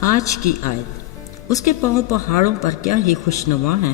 آج کی آیت، اس کے پاؤں پہاڑوں پر کیا ہی خوشنما ہے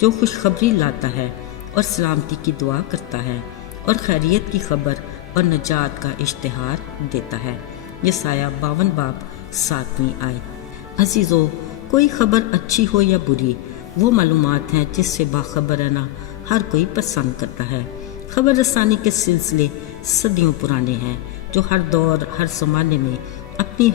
جو خوشخبری لاتا ہے اور سلامتی کی دعا کرتا ہے اور خیریت کی خبر اور نجات کا اشتہار دیتا ہے۔ یسایہ 52 باب 7ویں آیت۔ عزیزو، کوئی خبر اچھی ہو یا بری، وہ معلومات ہیں جس سے باخبر رہنا ہر کوئی پسند کرتا ہے۔ خبر رسانی کے سلسلے صدیوں پرانے ہیں جو ہر دور ہر زمانے میں اپنی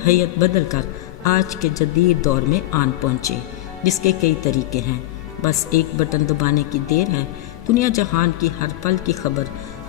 حیت بدل کر آج کے جدید دور میں آن پہنچے، جس کے کئی طریقے ہیں۔ بس ایک بٹن دبانے کی دیر ہے، دنیا جہان کی ہر پل کی خبر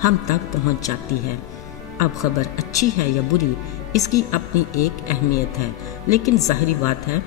ہم تک پہنچ جاتی ہے۔ اب خبر اچھی ہے یا بری، اس کی اپنی ایک اہمیت ہے، لیکن ظاہری بات ہے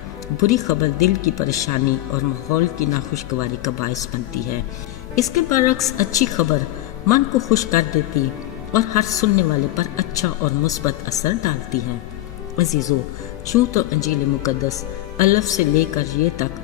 بری خبر دل کی پریشانی اور ماحول کی ناخوشگواری کا باعث بنتی ہے۔ اس کے برعکس اچھی خبر من کو خوش کر دیتی اور ہر سننے والے پر اچھا اور مثبت اثر ڈالتی ہے۔ عزیزو، یوں تو انجیل مقدس الف سے لے کر یہ تک،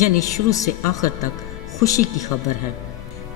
یعنی شروع سے آخر تک خوشی کی خبر ہے،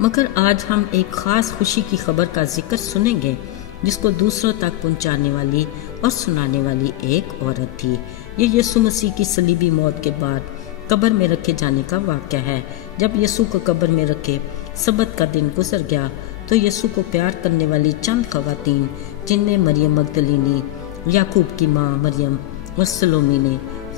مگر آج ہم ایک خاص خوشی کی خبر کا ذکر سنیں گے جس کو دوسروں تک پہنچانے والی اور سنانے والی ایک عورت تھی۔ یہ یسوع مسیح کی صلیبی موت کے بعد قبر میں رکھے جانے کا واقعہ ہے۔ جب یسوع کو قبر میں رکھے سبت کا دن گزر گیا تو یسوع کو پیار کرنے والی چند خواتین، جن میں مریم مگدلینی، یعقوب کی ماں مریم اور سلومی نے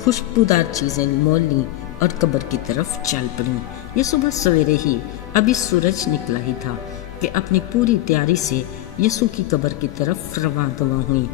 خوشبودار چیزیں مول لیں اور قبر کی طرف چل پڑیں۔ یہ صبح سویرے ہی ابھی سورج نکلا ہی تھا کہ اپنی پوری تیاری سے یسوع کی قبر کی طرف رواں دواں ہوئیں۔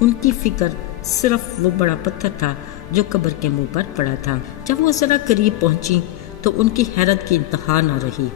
ان کی فکر صرف وہ بڑا پتھر تھا جو قبر کے منہ پر پڑا تھا۔ جب وہ ذرا قریب پہنچی تو ان کی حیرت کی انتہا نہ رہی۔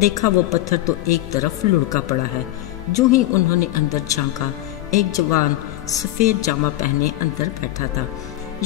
دیکھا وہ پتھر تو ایک طرف لڑکا پڑا ہے۔ جو ہی انہوں نے اندر جھانکا، ایک جوان سفید جامہ پہنے اندر بیٹھا تھا۔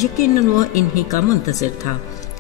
یقیناً وہ انہی کا منتظر تھا۔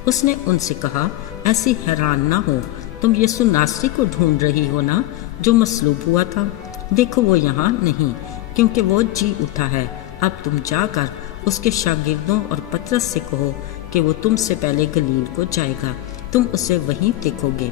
اس نے ان سے کہا، ایسی حیران نہ ہو، تم یسوع ناصری کو ڈھونڈ رہی ہو نا، جو مصلوب ہوا تھا؟ دیکھو وہ یہاں نہیں، کیونکہ وہ جی اٹھا ہے۔ اب تم جا کر اس کے شاگردوں اور پترس سے کہو کہ وہ تم سے پہلے گلیل کو جائے گا، تم اسے وہیں دیکھو گے۔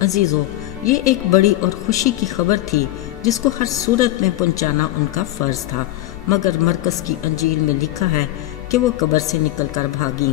عزیزو، یہ ایک بڑی اور خوشی کی خبر تھی جس کو ہر صورت میں پہنچانا ان کا فرض تھا، مگر مرکز کی انجیل میں لکھا ہے کہ وہ قبر سے نکل کر بھاگیں،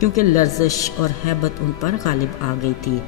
کیونکہ لرزش اور ہیبت ان پر غالب آ گئی تھی۔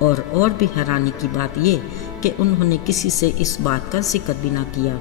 اور بھی حیرانی کی بات یہ کہ انہوں نے کسی سے اس بات کا ذکر بھی نہ کیا۔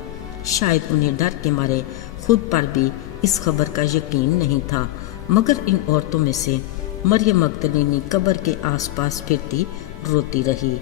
شاید انہیں ڈر کے مارے خود پر بھی اس خبر کا یقین نہیں تھا، مگر ان عورتوں میں سے مریم مگدلینی قبر کے آس پاس پھرتی روتی رہی۔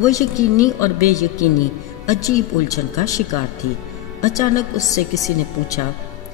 وہ یقینی اور بے یقینی عجیب الجھن کا شکار تھی۔ اچانک اس سے کسی نے پوچھا،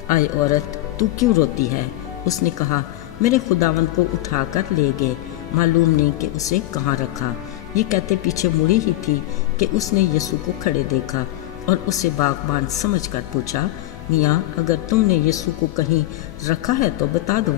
آئے عورت، تو کیوں روتی ہے؟ اس نے کہا، میرے خداوند کو اٹھا کر لے گئے، معلوم نہیں کہ اسے کہاں رکھا۔ یہ کہتے پیچھے مڑی ہی تھی کہ اس نے یسوع کو کھڑے دیکھا اور اسے باغبان سمجھ کر پوچھا، میاں، اگر تم نے یسوع کو کہیں رکھا ہے تو بتا دو۔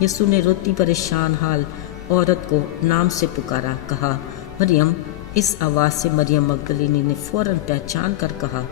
یسوع نے روتی پریشان حال عورت کو نام سے پکارا، کہا، مریم۔ اس آواز سے مریم مگدلینی نے فوراً پہچان کر کہا،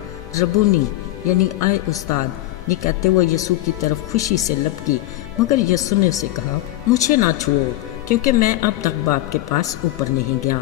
ربونی، یعنی آئے استاد۔ یہ کہتے وہ یسوع کی طرف خوشی سے لپکی، مگر یسوع نے اسے کہا، مجھے نہ چھوؤ، کیونکہ میں اب تک باپ کے پاس اوپر نہیں گیا،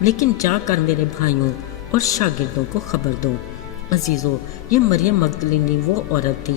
لیکن جا کر میرے بھائیوں اور شاگردوں کو خبر دو۔ عزیزو، یہ مریم مگدلینی وہ عورت تھی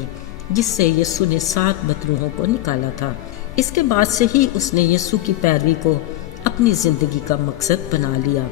جس سے یسوع نے 7 بدروحوں کو نکالا تھا۔ اس کے بعد سے ہی اس نے یسوع کی پیروی کو اپنی زندگی کا مقصد بنا لیا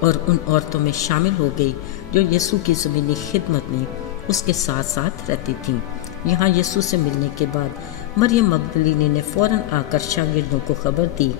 اور ان عورتوں میں شامل ہو گئی جو یسوع کی زمینی خدمت میں اس کے ساتھ ساتھ رہتی تھیں۔ یہاں یسوع سے ملنے کے بعد مریم مگدلینی نے فوراً آ کر شاگردوں کو خبر دی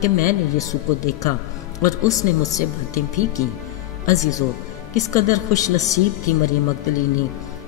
کہ میں نے یسوع کو دیکھا اور اس نے مجھ سے باتیں بھی کی۔ عزیزو، کس قدر خوش نصیب تھی مریم مگدلینی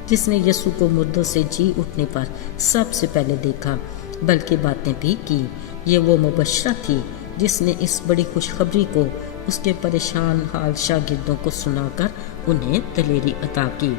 جس نے یسوع کو مردوں سے جی اٹھنے پر سب سے پہلے دیکھا، بلکہ باتیں بھی کی۔ یہ وہ مبشرہ تھی جس نے اس بڑی خوشخبری کو اس کے پریشان حال شاگردوں کو سنا کر انہیں دلیری عطا کی۔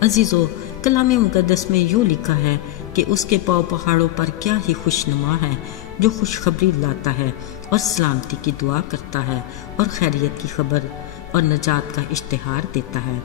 عزیزو، کلام مقدس میں یوں لکھا ہے کہ اس کے پاؤں پہاڑوں پر کیا ہی خوشنما ہے جو خوشخبری لاتا ہے اور سلامتی کی دعا کرتا ہے اور خیریت کی خبر اور نجات کا اشتہار دیتا ہے۔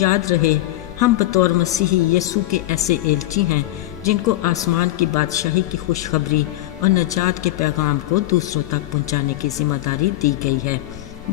یاد رہے، ہم بطور مسیحی یسوع کے ایسے ایلچی ہیں جن کو آسمان کی بادشاہی کی خوشخبری اور نجات کے پیغام کو دوسروں تک پہنچانے کی ذمہ داری دی گئی ہے۔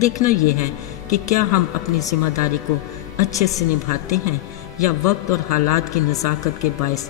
دیکھنا یہ ہے کہ کیا ہم اپنی ذمہ داری کو اچھے سے نبھاتے ہیں یا وقت اور حالات کی نزاکت کے باعث